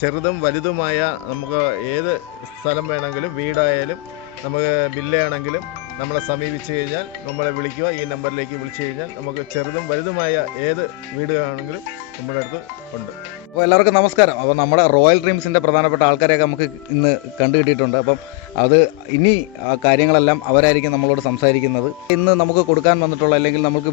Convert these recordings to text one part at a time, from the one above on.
ചെറുതും വലുതുമായ നമുക്ക് ഏത് സ്ഥലം വേണമെങ്കിലും, വീടായാലും നമുക്ക് വില്ലയാണെങ്കിലും നമ്മളെ സമീപിച്ചു കഴിഞ്ഞാൽ നമ്മളെ വിളിക്കുക. ഈ നമ്പറിലേക്ക് വിളിച്ചു കഴിഞ്ഞാൽ നമുക്ക് ചെറുതും വലുതുമായ ഏത് വീടുകളാണെങ്കിലും നമ്മുടെ അടുത്ത് ഉണ്ട്. അപ്പോൾ എല്ലാവർക്കും നമസ്കാരം. അപ്പോൾ നമ്മുടെ റോയൽ ഡ്രീംസിൻ്റെ പ്രധാനപ്പെട്ട ആൾക്കാരെയൊക്കെ നമുക്ക് ഇന്ന് കണ്ടു കിട്ടിയിട്ടുണ്ട്. അപ്പം അത് ഇനി ആ കാര്യങ്ങളെല്ലാം അവരായിരിക്കും നമ്മളോട് സംസാരിക്കുന്നത്. ഇന്ന് നമുക്ക് കൊടുക്കാൻ വന്നിട്ടുള്ള, അല്ലെങ്കിൽ നമുക്ക്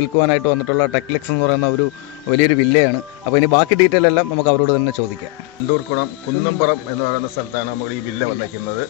വിൽക്കുവാനായിട്ട് വന്നിട്ടുള്ള ടെക്ലെക്സ് എന്ന് പറയുന്ന ഒരു വലിയൊരു വില്ലയാണ്. അപ്പോൾ ഇനി ബാക്കി ഡീറ്റെയിൽ എല്ലാം നമുക്ക് അവരോട് തന്നെ ചോദിക്കാം. കുണ്ടൂർക്കുളം കുന്നംപുറം എന്ന് പറയുന്ന സ്ഥലത്താണ് നമ്മൾ ഈ വില്ല വന്നിരിക്കുന്നത്.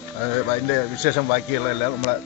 അതിൻ്റെ വിശേഷം ബാക്കിയുള്ളതെല്ലാം നമ്മളെ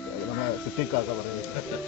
സിറ്റിക്കാക്ക പറയുന്നത്.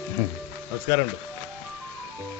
നമസ്കാരമുണ്ട്.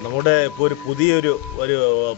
നമ്മുടെ ഇപ്പോൾ ഒരു പുതിയൊരു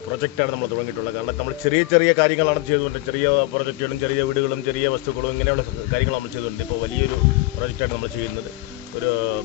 പ്രൊജക്റ്റാണ് നമ്മൾ തുടങ്ങിയിട്ടുള്ളത്. കാരണം നമ്മൾ ചെറിയ ചെറിയ കാര്യങ്ങളാണ് ചെയ്തുകൊണ്ട്, ചെറിയ പ്രൊജക്റ്റുകളും ചെറിയ വീടുകളും ചെറിയ വസ്തുക്കളും ഇങ്ങനെയുള്ള കാര്യങ്ങൾ നമ്മൾ ചെയ്തുകൊണ്ട് ഇപ്പോൾ വലിയൊരു പ്രൊജക്റ്റാണ് നമ്മൾ ചെയ്യുന്നത്.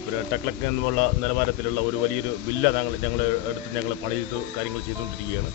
പിന്നെ ടെക്ലെക്സ് എന്നുള്ള നിലവാരത്തിലുള്ള ഒരു വലിയൊരു വില്ല ഞങ്ങൾ പണിത് കാര്യങ്ങൾ ചെയ്തുകൊണ്ടിരിക്കുകയാണ്.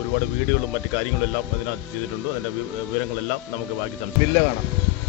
ഒരുപാട് വീടുകളും മറ്റു കാര്യങ്ങളെല്ലാം അതിനകത്ത് ചെയ്തിട്ടുണ്ട്. അതിൻ്റെ വിവരങ്ങളെല്ലാം നമുക്ക് ബാക്കി വില്ല കാണാം.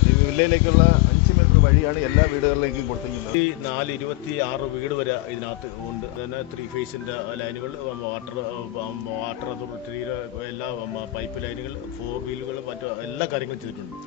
ഈ വില്ലയിലേക്കുള്ള 5 മീറ്റർ വഴിയാണ് എല്ലാ വീടുകളിലേക്കും കൊടുത്തിരിക്കുന്നത്. 26 വീട് വരെ ഇതിനകത്ത് ഉണ്ട്. അതിന് 3 ഫേസിൻ്റെ ലൈനുകൾ, വാട്ടർ അതോറിറ്റിയുടെ എല്ലാ പൈപ്പ് ലൈനുകൾ, 4 വീലുകൾ, മറ്റു എല്ലാ കാര്യങ്ങളും ചെയ്തിട്ടുണ്ട്.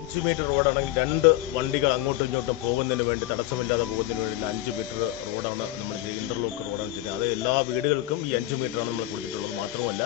5 മീറ്റർ റോഡാണെങ്കിൽ 2 വണ്ടികൾ അങ്ങോട്ടും ഇങ്ങോട്ടും പോകുന്നതിന് വേണ്ടി, തടസ്സമില്ലാതെ പോകുന്നതിന് വേണ്ടി 5 മീറ്റർ റോഡാണ് നമ്മൾ ഇൻ്റർലോക്ക് റോഡാണ് ചെയ്യുന്നത്. അത് എല്ലാ വീടുകൾക്കും ഈ 5 മീറ്ററാണ് നമ്മൾ കൊടുത്തിട്ടുള്ളത്. മാത്രമല്ല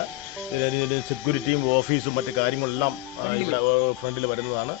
സെക്യൂരിറ്റിയും ഓഫീസും മറ്റു കാര്യങ്ങളെല്ലാം ഇവിടെ ഫ്രണ്ടിൽ വരുന്നതാണ്.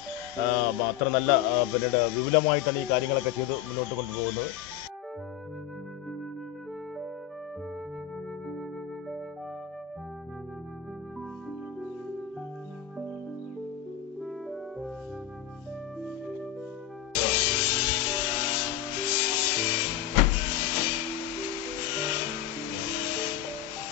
അത്ര നല്ല പിന്നീട് വിപുലമായിട്ടാണ് ഈ കാര്യങ്ങളൊക്കെ ചെയ്ത് മുന്നോട്ട് കൊണ്ടുപോകുന്നത്.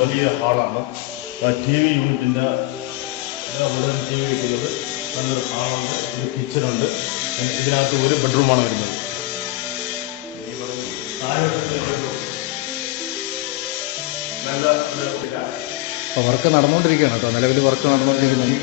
വലിയ ഹാളാണ്. TV യൂണിറ്റിൻ്റെ അവിടെ TV വയ്ക്കുന്നത്. നല്ലൊരു ഹാളുണ്ട്, ഒരു കിച്ചനുണ്ട്. ഇതിനകത്ത് ഒരു ബെഡ്റൂമാണ് വരുന്നത്. അപ്പോൾ വർക്ക് നടന്നുകൊണ്ടിരിക്കുകയാണ് കേട്ടോ. നിലവിൽ വർക്ക് നടന്നുകൊണ്ടിരിക്കുന്നത്.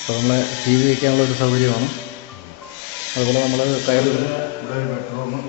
അപ്പോൾ നമ്മളെ TV വയ്ക്കാനുള്ള ഒരു സൗകര്യമാണ്. അതുപോലെ നമ്മൾ കയറി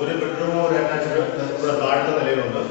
ഒരു ബെഡ്റൂമും ഒരു അറ്റാച്ച്ഡ് ഇവിടെ താഴത്തെ നിലയിലുണ്ട്.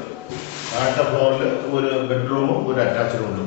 താഴത്തെ ഫ്ലോറിൽ ഒരു ബെഡ്റൂമും ഒരു അറ്റാച്ച്ഡും ഉണ്ട്.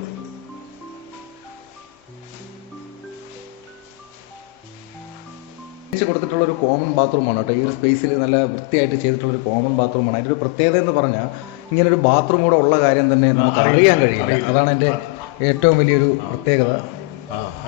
കൊടുത്തിട്ടുള്ളൊരു കോമൺ ബാത്റൂമാണ് കേട്ടോ. ഈ ഒരു സ്പേസിൽ നല്ല വൃത്തിയായിട്ട് ചെയ്തിട്ടുള്ളൊരു കോമൺ ബാത്റൂമാണ്. അതിൻ്റെ ഒരു പ്രത്യേകത എന്ന് പറഞ്ഞാൽ, ഇങ്ങനൊരു ബാത്റൂം കൂടെ ഉള്ള കാര്യം തന്നെ നമുക്ക് അറിയാൻ കഴിയില്ല. അതാണ് എൻ്റെ ഏറ്റവും വലിയൊരു പ്രത്യേകത.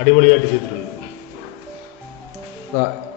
അടിപൊളിയായിട്ട് ചെയ്തിട്ടുണ്ട്.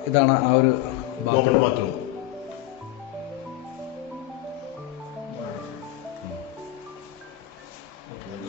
ഇതാണ് ആ ഒരു ബാത്റൂം.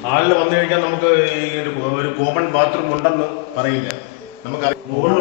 ഹാളിൽ വന്നു കഴിഞ്ഞാൽ നമുക്ക് ഒരു കോമൺ ബാത്റൂം ഉണ്ടെന്ന് പറയില്ല. നമുക്ക് ഒരു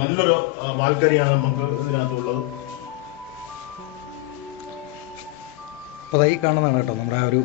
നല്ലൊരു ബാൽക്കണിയാണ് നമുക്ക് ഇതിനകത്തുള്ളത്. അപ്പോൾ ഈ കാണുന്നതാണ് കേട്ടോ നമ്മുടെ ആ ഒരു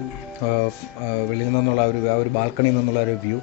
വെളിയിൽ നിന്നുള്ള ആ ഒരു ബാൽക്കണിയിൽ നിന്നുള്ള ഒരു വ്യൂ.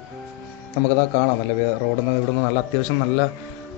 നമുക്കതാ കാണാം. നല്ല റോഡിൽ നിന്ന് ഇവിടെ നിന്ന് നല്ല അത്യാവശ്യം നല്ല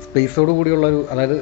സ്പേസോട് കൂടിയുള്ളൊരു, അതായത്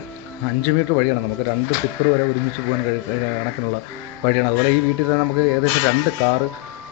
5 മീറ്റർ വഴിയാണ്. നമുക്ക് 2 ടിപ്പർ വരെ ഒരുമിച്ച് പോകാൻ കണക്കിനുള്ള വഴിയാണ്. അതുപോലെ ഈ വീട്ടിൽ തന്നെ നമുക്ക് ഏകദേശം 2 കാറ്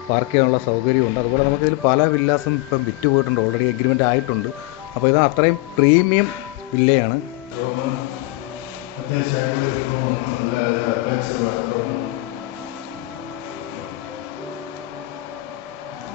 പാർക്ക് ചെയ്യാനുള്ള സൗകര്യമുണ്ട്. അതുപോലെ നമുക്ക് ഇതിൽ പല വില്ലാസും ഇപ്പം വിറ്റ് പോയിട്ടുണ്ട്, ഓൾറെഡി എഗ്രിമെൻ്റ് ആയിട്ടുണ്ട്. അപ്പോൾ ഇത് അത്രയും പ്രീമിയം വില്ലയാണ്.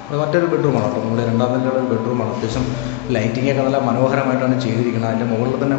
അത് മറ്റൊരു ബെഡ്റൂമാണ് കേട്ടോ. നമ്മുടെ 2ാം നിലയുള്ള ഒരു ബെഡ്റൂമാണ്. അത്യാവശ്യം ലൈറ്റിങ്ങൊക്കെ നല്ല മനോഹരമായിട്ടാണ് ചെയ്തിരിക്കുന്നത്. അതിൻ്റെ മുകളിൽ തന്നെ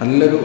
നല്ലൊരു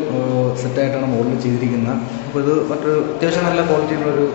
സെറ്റായിട്ടാണ് മുകളിൽ ചെയ്തിരിക്കുന്നത്. അപ്പോൾ ഇത് മറ്റൊരു അത്യാവശ്യം നല്ല ക്വാളിറ്റിയുള്ളൊരു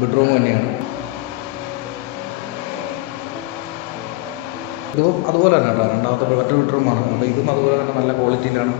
ബെഡ്റൂം തന്നെയാണ്. ഇതും അതുപോലെ തന്നെ കേട്ടോ, 2ാമത്തെ മറ്റൊരു ബെഡ്റൂമാണ്. അപ്പോൾ ഇതും അതുപോലെ തന്നെ നല്ല ക്വാളിറ്റിയിലാണ്,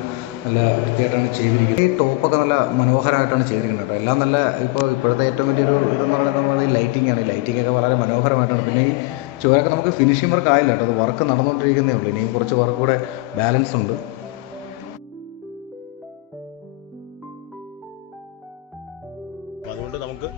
നല്ല വൃത്തിയായിട്ടാണ് ചെയ്തിരിക്കുന്നത്. ഈ ടോപ്പൊക്കെ നല്ല മനോഹരമായിട്ടാണ് ചെയ്തിരിക്കുന്നത് കേട്ടോ. എല്ലാം നല്ല ഇപ്പോഴത്തെ ഏറ്റവും വലിയൊരു ഇതെന്ന് പറയുന്നത് നമ്മൾ ഈ ലൈറ്റിങ്ങാണ്. ഈ ലൈറ്റിങ്ങൊക്കെ വളരെ മനോഹരമായിട്ടാണ്. പിന്നെ ഈ ചുവരൊക്കെ നമുക്ക് ഫിനിഷിംഗ് വർക്ക് ആയില്ല കേട്ടോ. അത് വർക്ക് നടന്നുകൊണ്ടിരിക്കുന്നേ ഉള്ളൂ. ഇനിയും കുറച്ച് വർക്ക് കൂടെ ബാലൻസ് ഉണ്ട്. അതുകൊണ്ട് നമുക്ക്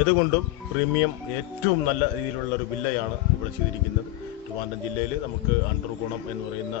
ഏതുകൊണ്ടും പ്രീമിയം ഏറ്റവും നല്ല രീതിയിലുള്ളൊരു വില്ലയാണ് ഇവിടെ ചെയ്തിരിക്കുന്നത്. ട്രിവാൻഡ്രം ജില്ലയിൽ നമുക്ക് അണ്ടർകുളം എന്ന് പറയുന്ന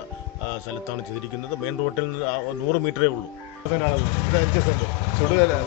സ്ഥലത്താണ് ചെയ്തിരിക്കുന്നത്. മെയിൻ റോഡിൽ നിന്ന് 100 മീറ്ററേ ഉള്ളൂ. 5 സെൻറ്റ്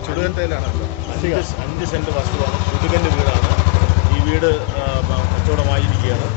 ചുടുകൻ്റെയിലാണ്. 5 സെൻറ്റ് വസ്തുവാണ്. ചുടുകൻ്റെ വീടാണ്. ഈ വീട് കച്ചവടമായിരിക്കുകയാണ്.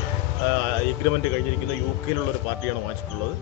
എഗ്രിമെൻ്റ് കഴിഞ്ഞിരിക്കുന്ന UK ഒരു പാർട്ടിയാണ് വാങ്ങിച്ചിട്ടുള്ളത്.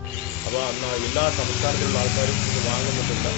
അപ്പോൾ എല്ലാ സംസ്ഥാനത്തിലുള്ള ആൾക്കാരും ഇത് വാങ്ങുന്നുണ്ട്.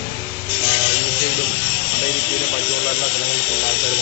UK അമേരിക്കയിലും മറ്റുള്ള എല്ലാ സ്ഥലങ്ങളിലുള്ള ആൾക്കാരും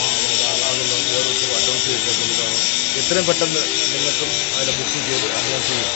വാങ്ങുന്നത് ഓരോരുത്തരും അഡ്വാൻസ് ചെയ്തിട്ടുള്ളതാണ്. എത്രയും പെട്ടെന്ന് നിങ്ങൾക്കും അതിൽ ബുക്ക് ചെയ്ത് അഡ്വാൻസ് ചെയ്യും.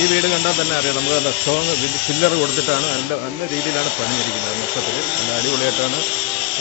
ഈ വീട് കണ്ടാൽ തന്നെ അറിയാം, നമുക്ക് നല്ല സ്ട്രോങ് പില്ലർ കൊടുത്തിട്ടാണ് നല്ല രീതിയിലാണ് പണിഞ്ഞിരിക്കുന്നത്. മൊത്തത്തിൽ നല്ല അടിപൊളിയായിട്ടാണ്.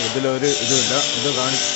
ഇതിലൊരു ഇതുമില്ല. ഇത് കാണിച്ചു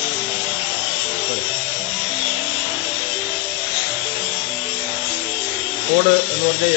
റോഡ് എന്ന് പറഞ്ഞാൽ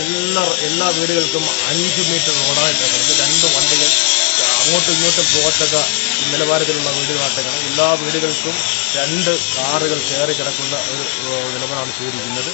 എല്ലാ വീടുകൾക്കും 5 മീറ്റർ റോഡായിട്ട് 2 വണ്ടികൾ അങ്ങോട്ടും ഇങ്ങോട്ടും പോകത്തക്ക നിലവാരത്തിലുള്ള വീടുകളായിട്ടാണ്. എല്ലാ വീടുകൾക്കും 2 കാറുകൾ കയറി കിടക്കുന്ന ഒരു നിലപാടാണ് ചെയ്തിരിക്കുന്നത്.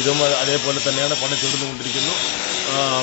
ഇതും അതേപോലെ തന്നെയാണ് പണി തീർന്നുകൊണ്ടിരിക്കുന്നു.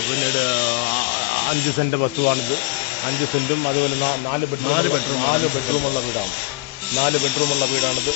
പിന്നീട് 5 സെൻറ്റ് വസ്തുവാണിത്. 5 സെൻറ്റും അതുപോലെ 4 ബെഡ്റൂമുള്ള വീടാണ്. 4 ബെഡ്റൂമുള്ള വീടാണിത്.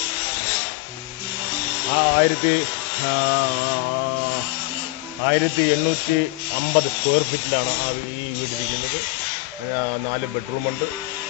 1850 സ്ക്വയർ ഫീറ്റിലാണ് ഈ വീടിരിക്കുന്നത്. 4 ബെഡ്റൂമുണ്ട്.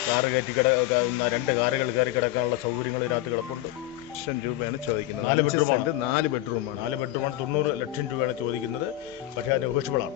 കാറ് കയറ്റി 2 കാറുകൾ കയറി കിടക്കാനുള്ള സൗകര്യങ്ങൾ ഇതിനകത്ത് കിടപ്പുണ്ട്. ലക്ഷം രൂപയാണ് ചോദിക്കുന്നത്. 4 ബെഡ്റൂമാണ്. 4 ബെഡ്റൂമാണ്. 90 ലക്ഷം രൂപയാണ് ചോദിക്കുന്നത്. പക്ഷേ അത് നെഗോഷ്യബിളാണ്.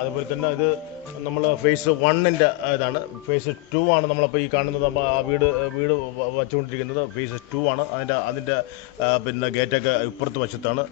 അതുപോലെ തന്നെ ഇത് നമ്മൾ ഫേസ് 1 ഇതാണ്. ഫേസ് 2 ആണ് നമ്മളിപ്പോൾ ഈ കാണുന്നത്. ആ വീട് വച്ചുകൊണ്ടിരിക്കുന്നത് ഫേസ് 2 ആണ്. അതിൻ്റെ പിന്നെ ഗേറ്റൊക്കെ ഇപ്പുറത്ത് വശത്താണ്.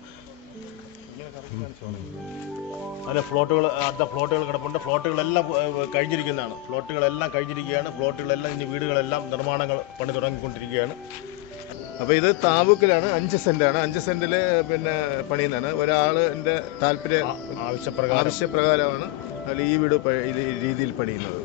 അതിന് അടുത്ത ഫ്ലോട്ടുകൾ കിടപ്പുണ്ട്. ഫ്ലോട്ടുകളെല്ലാം കഴിഞ്ഞിരിക്കുകയാണ്. ഫ്ലോട്ടുകളെല്ലാം ഇനി വീടുകളെല്ലാം നിർമ്മാണങ്ങൾ പണി തുടങ്ങിക്കൊണ്ടിരിക്കുകയാണ്. അപ്പോൾ ഇത് താവൂക്കിലാണ്. 5 സെൻറ്റാണ്. 5 സെൻറ്റിൽ പിന്നെ പണിയുന്നതാണ്. ഒരാളിൻ്റെ ആവശ്യപ്രകാരമാണ് ഈ വീട് ഈ രീതിയിൽ പണിയുന്നത്.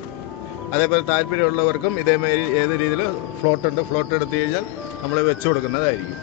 അതേപോലെ താല്പര്യമുള്ളവർക്കും ഇതേമാതിരി ഏത് രീതിയിൽ ഫ്ലോട്ട് എടുത്തു കഴിഞ്ഞാൽ നമ്മൾ വെച്ചു കൊടുക്കുന്നതായിരിക്കും.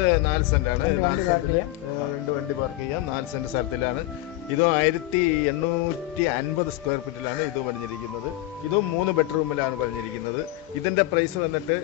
ഇത് 4 സെൻറ്റാണ്. 4 സെൻറ്റിൽ 2 വണ്ടി പാർക്ക് ചെയ്യാം. 4 സെൻറ്റ് സ്ഥലത്തിലാണ്. ഇതും 1850 സ്ക്വയർ ഫീറ്റിലാണ് ഇത് പണിഞ്ഞിരിക്കുന്നത്. ഇതും 3 ബെഡ്റൂമിലാണ് പണിഞ്ഞിരിക്കുന്നത്. ഇതിൻ്റെ പ്രൈസ് വന്നിട്ട്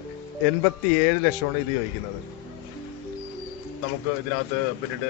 87 ലക്ഷമാണ് ഇത് ചോദിക്കുന്നത്. നമുക്ക് ഇതിനകത്ത് പിന്നീട്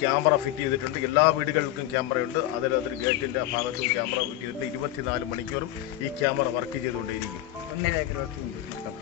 ക്യാമറ ഫിറ്റ് ചെയ്തിട്ടുണ്ട്. എല്ലാ വീടുകൾക്കും ക്യാമറയുണ്ട്. അതിലൊരു ഗേറ്റിൻ്റെ ഭാഗത്തും ക്യാമറ ഫിറ്റ് ചെയ്തിട്ടുണ്ട്. 24 മണിക്കൂറും ഈ ക്യാമറ വർക്ക് ചെയ്തുകൊണ്ടേയിരിക്കും.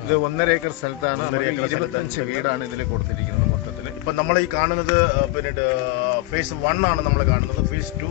ഇത് 1.5 ഏക്കർ സ്ഥലത്താണ്. 25 വീടാണ് ഇതിൽ കൊടുത്തിരിക്കുന്നത് മൊത്തത്തിൽ. ഇപ്പം നമ്മൾ ഈ കാണുന്നത് പിന്നീട് ഫേസ് 1 ആണ് നമ്മൾ കാണുന്നത്. ഫേസ് 2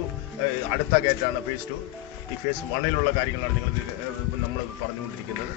അടുത്ത ഗേറ്റാണ് ഫേസ് 2. ഈ ഫേസ് 1 കാര്യങ്ങളാണ് നമ്മൾ പറഞ്ഞുകൊണ്ടിരിക്കുന്നത്.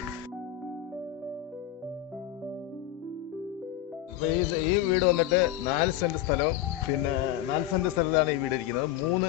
അപ്പോൾ ഈ വീട് വന്നിട്ട് 4 സെൻറ്റ് സ്ഥലവും പിന്നെ 4 സെൻറ്റ് സ്ഥലത്താണ് ഈ വീട് ഇരിക്കുന്നത്. 3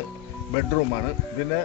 ബെഡ്റൂമാണ്. പിന്നെ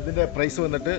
ഇതിൻ്റെ പ്രൈസ് വന്നിട്ട്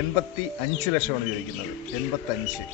85 ലക്ഷമാണ് ചോദിക്കുന്നത്. 85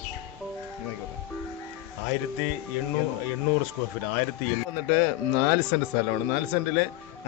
1800 സ്ക്വയർ ഫീറ്റ്. 1800 വന്നിട്ട് 4 സെൻറ്റ് സ്ഥലമാണ്. 4 സെൻറ്റിൽ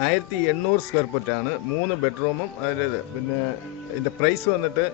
1800 സ്ക്വയർ ഫീറ്റാണ്. 3 ബെഡ്റൂമും അതായത് പിന്നെ ഇതിൻ്റെ പ്രൈസ് വന്നിട്ട്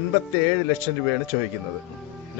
87 ലക്ഷം രൂപയാണ് ചോദിക്കുന്നത്.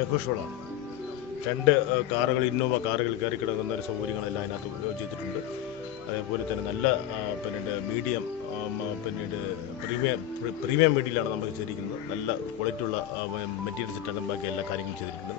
നെഗോഷ്യബിളാണ്. 2 കാറുകൾ ഇന്നോവ കാറുകൾ കയറി കിടക്കുന്ന ഒരു സൗകര്യങ്ങളെല്ലാം അതിനകത്ത് ചെയ്തിട്ടുണ്ട്. അതേപോലെ തന്നെ നല്ല പിന്നീട് മീഡിയം പിന്നീട് പ്രീമിയം മീഡിയയിലാണ് നമ്മൾ ചെയ്തിരിക്കുന്നത്. നല്ല ക്വാളിറ്റി ഉള്ള മെറ്റീരിയൽസ് ഇട്ടാണ് ബാക്കി എല്ലാ കാര്യങ്ങളും ചെയ്തിട്ടുണ്ട്.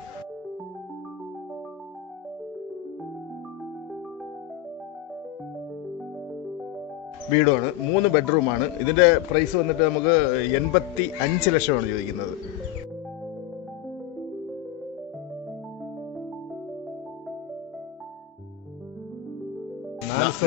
വീടുമാണ്. 3 ബെഡ്റൂമാണ്. ഇതിൻ്റെ പ്രൈസ് വന്നിട്ട് നമുക്ക് 85 ലക്ഷമാണ് ചോദിക്കുന്നത്.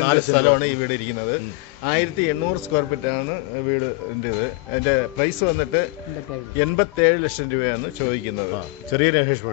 4 സ്ഥലമാണ് ഈ വീട് ഇരിക്കുന്നത്. 1800 സ്ക്വയർ ഫീറ്റാണ് വീടിൻ്റെത്. അതിൻ്റെ പ്രൈസ് വന്നിട്ട് 87 ലക്ഷം രൂപയാണ് ചോദിക്കുന്നത്. ചെറിയ നെഗോഷ്യബിൾ.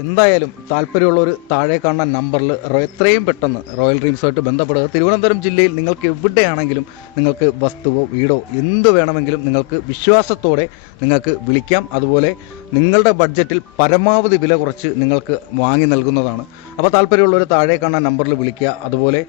എന്തായാലും താല്പര്യമുള്ളവർ താഴെ കാണുന്ന നമ്പറിൽ എത്രയും പെട്ടെന്ന് റോയൽ ഡ്രീംസുമായിട്ട് ബന്ധപ്പെടുക. തിരുവനന്തപുരം ജില്ലയിൽ നിങ്ങൾക്ക് എവിടെയാണെങ്കിലും നിങ്ങൾക്ക് വസ്തുവോ വീടോ എന്ത് വേണമെങ്കിലും നിങ്ങൾക്ക് വിശ്വാസത്തോടെ നിങ്ങൾക്ക് വിളിക്കാം. അതുപോലെ നിങ്ങളുടെ ബഡ്ജറ്റിൽ പരമാവധി വില കുറച്ച് നിങ്ങൾക്ക് വാങ്ങി നൽകുന്നതാണ്. അപ്പോൾ താല്പര്യമുള്ളവർ താഴെ കാണുന്ന നമ്പറിൽ വിളിക്കുക. അതുപോലെ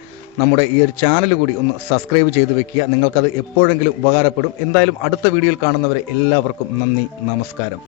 നമ്മുടെ ഈ ഒരു ചാനൽ കൂടി ഒന്ന് സബ്സ്ക്രൈബ് ചെയ്ത് വെക്കുക. നിങ്ങൾക്കത് എപ്പോഴെങ്കിലും ഉപകാരപ്പെടും. എന്തായാലും അടുത്ത വീഡിയോയിൽ കാണുന്നവരെ എല്ലാവർക്കും നന്ദി, നമസ്കാരം.